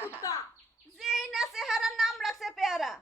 কুত্তা যেই না চেহারার নাম রাখছে পেয়ারা,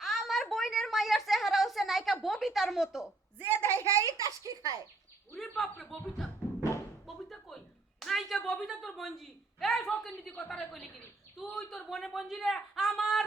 আমার বইনের মাইয়ার চেহারা হচ্ছে নায়িকা ববিতার মতো, যে দেয় হ্যাঁ টাসকি খায়। ওরে বাপরে ববিতা, ববিতা কই নাইকা ববিতা তোর বঞ্জি এই ফকের নীতি কথারে কইলি কিনি তুই তোর বনে বঞ্জি রে আমার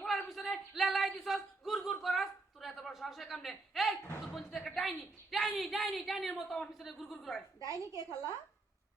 পোলার পিছনে লেলাই দিছস গুড় করাস তোর এত বড় সাহসের কামনে এই তোর বঞ্জি একটা ডাইনি ডাইনি ডাইনি ডাইনির মতো আমার পিছনে গুড় করে ডাইনি কে খালা?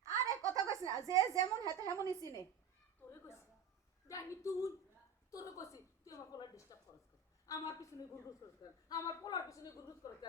আরে কথা কইছ না, যে যেমন হাতে হেমনই চিনে। তোরে কইছি ডাইনি তুই তোরে কইছি তুই আমার পোলার ডিস্টার্ব করছ আমার পিছনে গুড় করছ আমার পোলার পিছনে গুড় করছ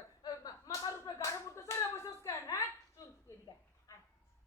মাথার উপরে গাড়ি মধ্যে চলে বসছস কেন হ্যাঁ চল এদিকে আয়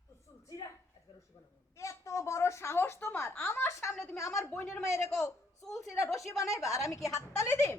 তুই শুনছি না আজকে রসি বানাবো এত বড় সাহস তোমার, আমার সামনে তুমি আমার বইনের মায়ের কও চুল ছিঁড়া রশি বানাইবা, আর আমি কি হাততালি দিম?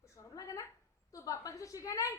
তোর শরম লাগে না তোর বাপ্পা কিছু শিখায় নাই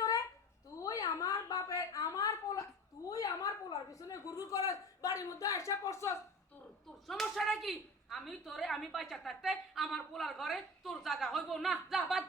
তোরে তুই আমার বাপের আমার পোলার পিছনে গুড়গুড় করস বাড়ির মধ্যে এসে পড়ছস তোর সমস্যাটা কি আমি পয়সা থাকতে আমার পোলার ঘরে তোর জায়গা হইব না যা বাদ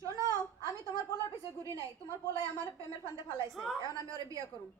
শোনো, আমি তোমার পোলার পিছে ঘুরি নাই, তোমার পোলাই আমার প্রেমের ফান্দে ফালাইছে, এখন আমি ওরে বিয়ে করুম।